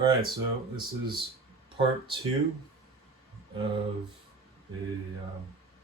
All right, so this is part two of a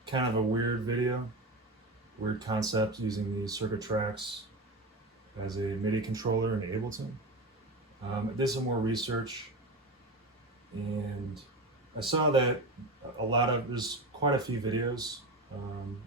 kind of a weird video, weird concept using the circuit tracks as a MIDI controller in Ableton. I did some more research and I saw that there's quite a few videos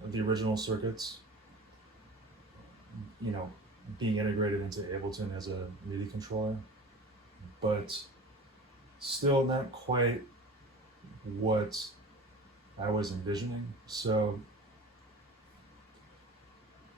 of the original circuits, you know, being integrated into Ableton as a MIDI controller, but still not quite what I was envisioning. So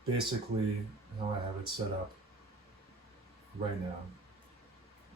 basically how I have it set up right now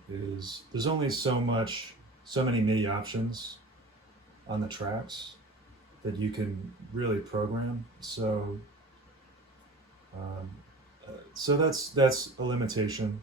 is there's only so many MIDI options on the tracks that you can really program. So that's a limitation,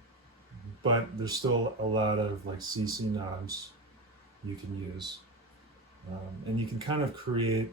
but there's still a lot of like CC knobs you can use, and you can kind of create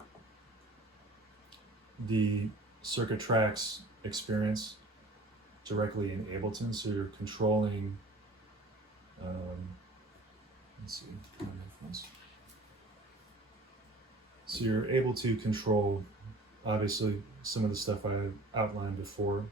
the circuit tracks experience directly in Ableton. So you're controlling. Let's see. So you're able to control, obviously, some of the stuff I outlined before.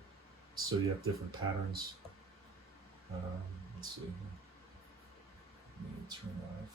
So you have different patterns. Let's see. Let me turn off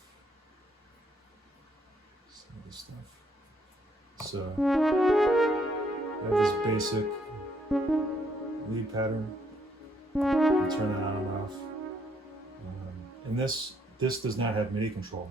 some of this stuff. So I have this basic lead pattern. You turn that on and off. And this does not have MIDI control.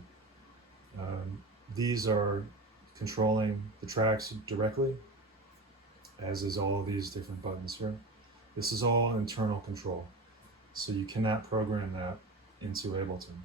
These are controlling the tracks directly, as is all of these different buttons here. This is all internal control. So you cannot program that into Ableton,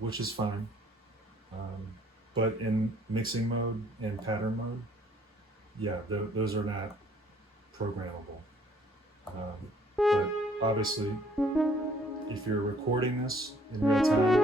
which is fine. But in mixing mode and pattern mode, yeah, those are not programmable. But obviously, if you're recording this in real time,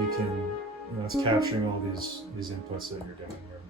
you can, it's capturing all these inputs that you're getting here.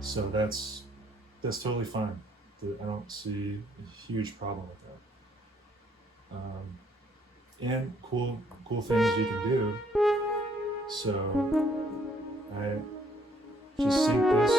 So that's totally fine. I don't see a huge problem with that. And cool things you can do. So I just sync this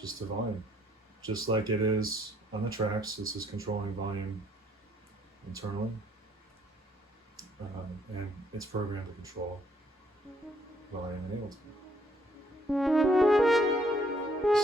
just to volume, just like it is on the tracks. This is controlling volume internally, and it's programmed to control volume in Ableton.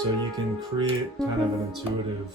So you can create kind of an intuitive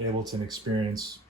Ableton experience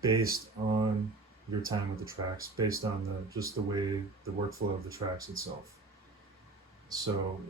based on your time with the tracks, based on just the way the workflow of the tracks itself. So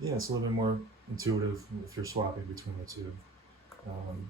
yeah, it's a little bit more intuitive if you're swapping between the two.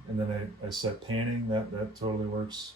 And then I set panning, that totally works.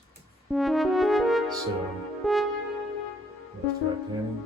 So left right panning.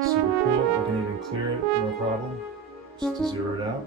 Super cool. I can even clear it, no problem, just to zero it out.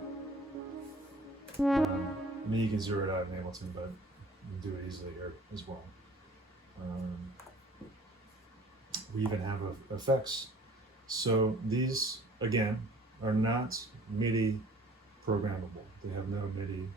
I mean, you can zero it out in Ableton, but you can do it easily here as well. We even have effects. So these, again, are not MIDI programmable. They have no MIDI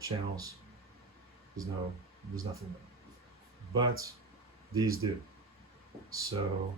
channels. There's nothing there. But these do. So,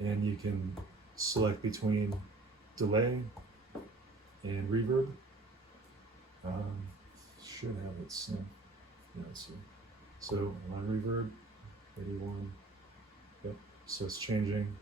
and you can select between delay and reverb. Should have it synced. Yeah, let's see. So on reverb, 81. Yep. So it's changing.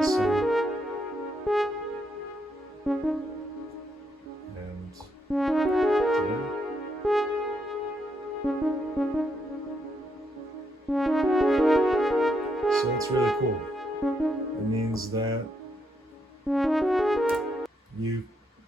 So, and delay. So that's really cool. It means that you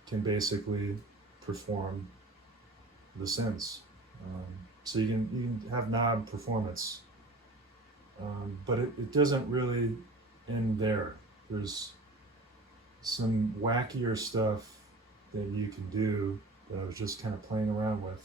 can basically perform the synths. So you can have knob performance, but it doesn't really end there. There's some wackier stuff that you can do that I was just kind of playing around with,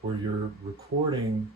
where you're recording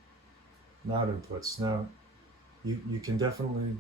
knob inputs. Now, you can definitely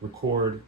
record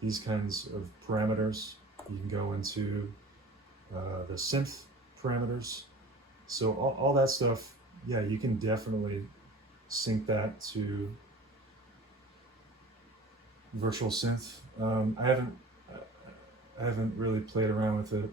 these kinds of parameters. You can go into the synth parameters. So all that stuff, yeah, you can definitely sync that to virtual synth. I haven't really played around with it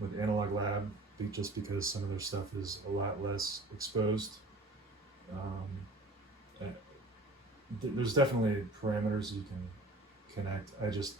with Analog Lab, just because some of their stuff is a lot less exposed. There's definitely parameters you can connect.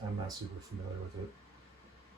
I'm not super familiar with it,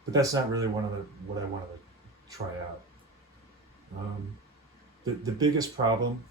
but that's not really what I wanted to try out. The biggest problem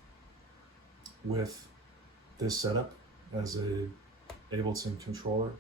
with this setup as a Ableton controller,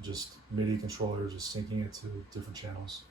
just MIDI controller, just syncing it to different channels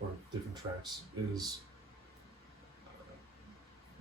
or different tracks, is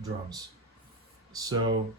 drums. So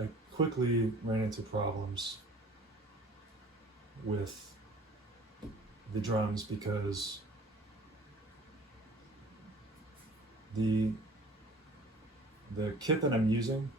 I quickly ran into problems with the drums because the kit that I'm using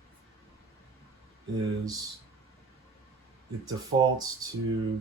it defaults to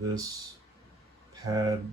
this pad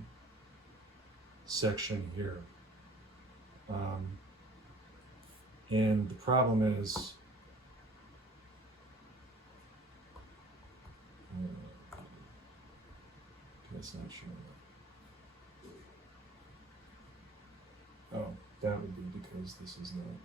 section here. And the problem is it's not showing up. Oh, that would be because this is not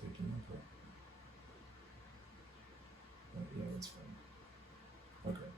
taking input. Yeah, that's fine. Okay.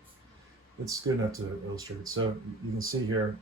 It's good enough to illustrate. So you can see here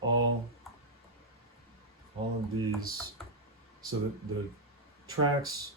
all of these. So the tracks,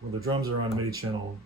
well, the drums are on MIDI channel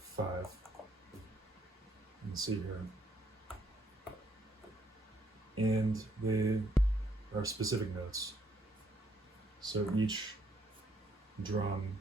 5. You can see here. And they are specific notes. So each drum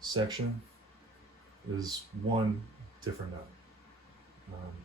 section is one different note.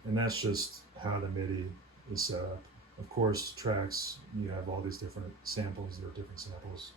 And that's just how the MIDI is set up. Of course, tracks, you have all these different samples, there are different samples,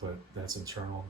but that's internal.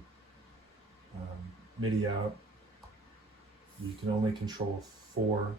MIDI out, you can only control 4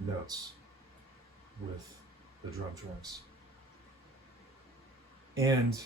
notes with the drum tracks. And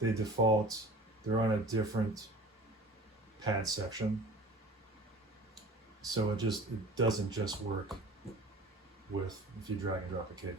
they default, they're on a different pad section. So it doesn't just work with, if you drag and drop a kit,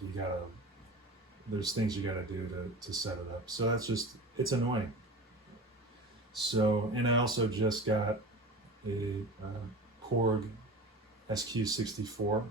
there's things you gotta do to set it up. So it's annoying. So, and I also just got a Korg SQ64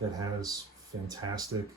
that has fantastic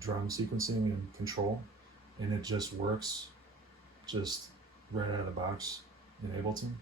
drum sequencing and control, and it just works just right out of the box in Ableton.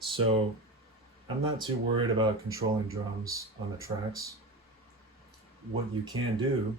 So I'm not too worried about controlling drums on the tracks. What you can do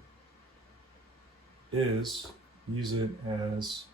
is use it as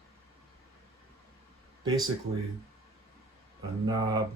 basically a knob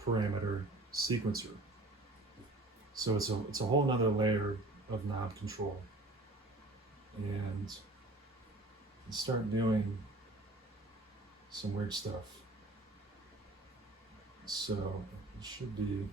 parameter sequencer. So it's a whole nother layer of knob control, and start doing some weird stuff. So it should be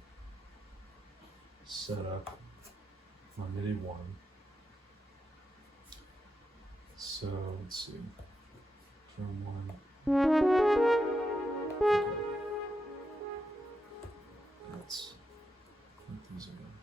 set up on MIDI 1. So let's see, drum 1. Okay. Let's put these again.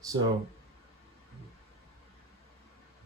So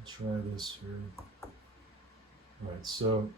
try this here. All right, so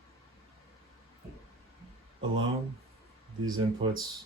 alone, these inputs,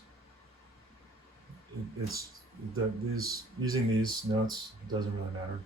using these notes doesn't really matter.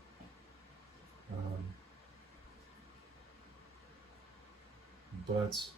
But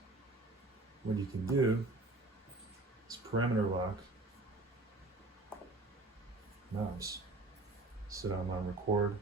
what you can do is parameter lock knobs. So I'm on record.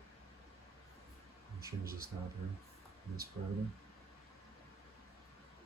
I'll change this knob here, this parameter.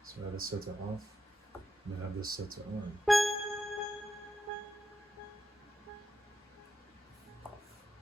So I have this set to off, and I have this set to on.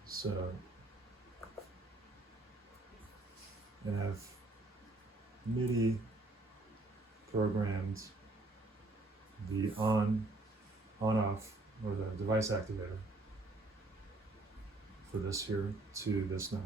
So and have Midi programmed the on-off, or the device activator for this here to this knob.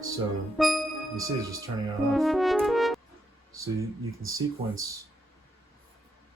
So you see it's just turning on and off. So you can sequence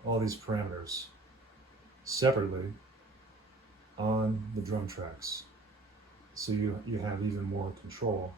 all these parameters separately on the drum tracks. So you have even more control,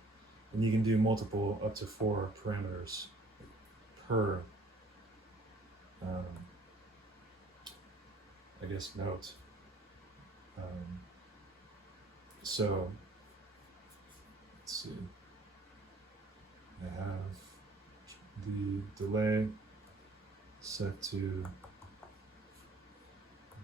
and you can do multiple, up to 4 parameters per I guess note. So let's see, I have the delay set to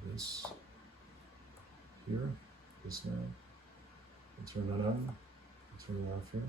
this here, this now. I'll turn that on, I'll turn it off here.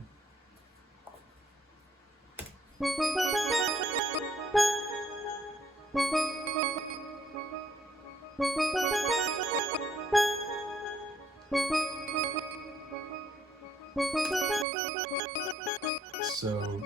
So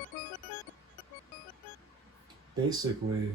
basically,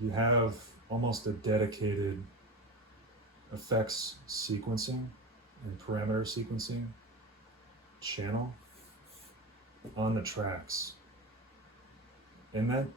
you have almost a dedicated effects sequencing and parameter sequencing channel on the tracks. And that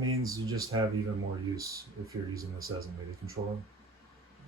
means you just have even more use if you're using this as a MIDI controller,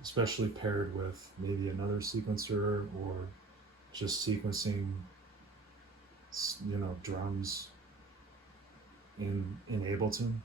especially paired with maybe another sequencer, or just sequencing, drums in Ableton,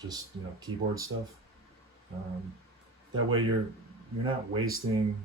just keyboard stuff. That way you're not wasting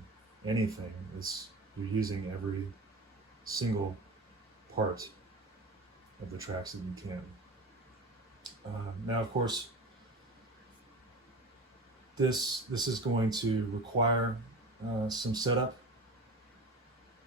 anything. You're using every single part of the tracks that you can. Now, of course, this is going to require some setup.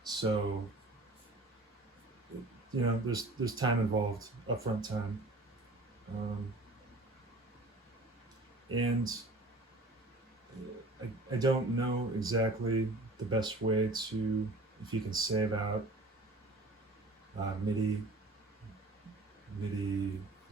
So, there's time involved, upfront time, and I don't know exactly the best way to, if you can save out MIDI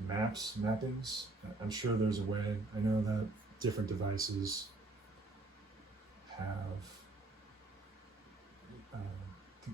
mappings. I'm sure there's a way. I know that different devices have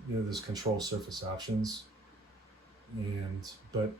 there's control surface options, but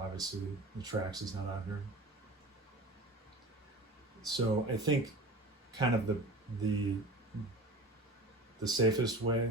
obviously the tracks is not on here. So I think kind of the safest way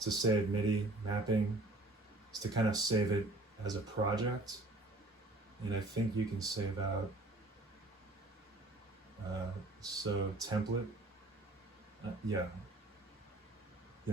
to save MIDI mapping is to kind of save it as a project, and I think you can save out so template,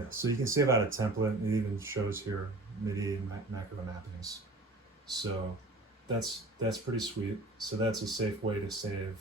so you can save out a template. It even shows here MIDI and macro mappings, so that's pretty sweet. So that's a safe way to save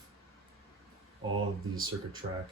all of the circuit track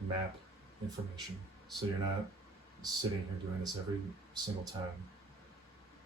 map information, so you're not sitting here doing this every single time,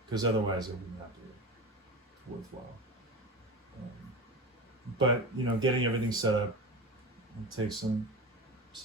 because otherwise it would not be worthwhile. But getting everything set up will take some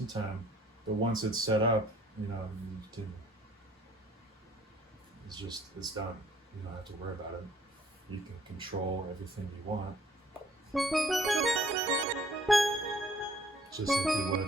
time, but once it's set up, it's done. You don't have to worry about it. You can control everything you want, just like you would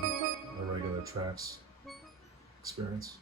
a regular tracks experience.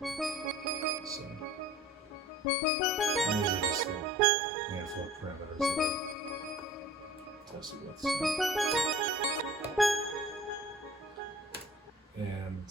So, and these are just a handful of parameters that I tested with. So. And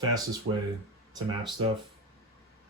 fastest way to map stuff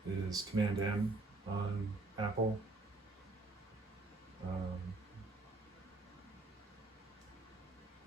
is Command M on Apple.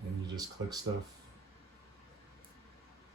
And you just click stuff,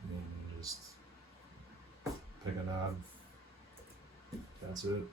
and you just pick a knob. That's it.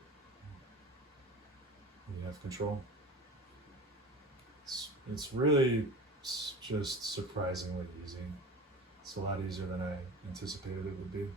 You have control. It's really just surprisingly easy. It's a lot easier than I anticipated it would be.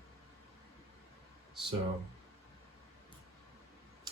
So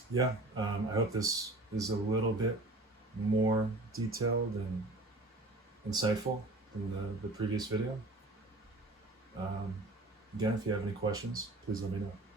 yeah, I hope this is a little bit more detailed and insightful than the previous video. Again, if you have any questions, please let me know.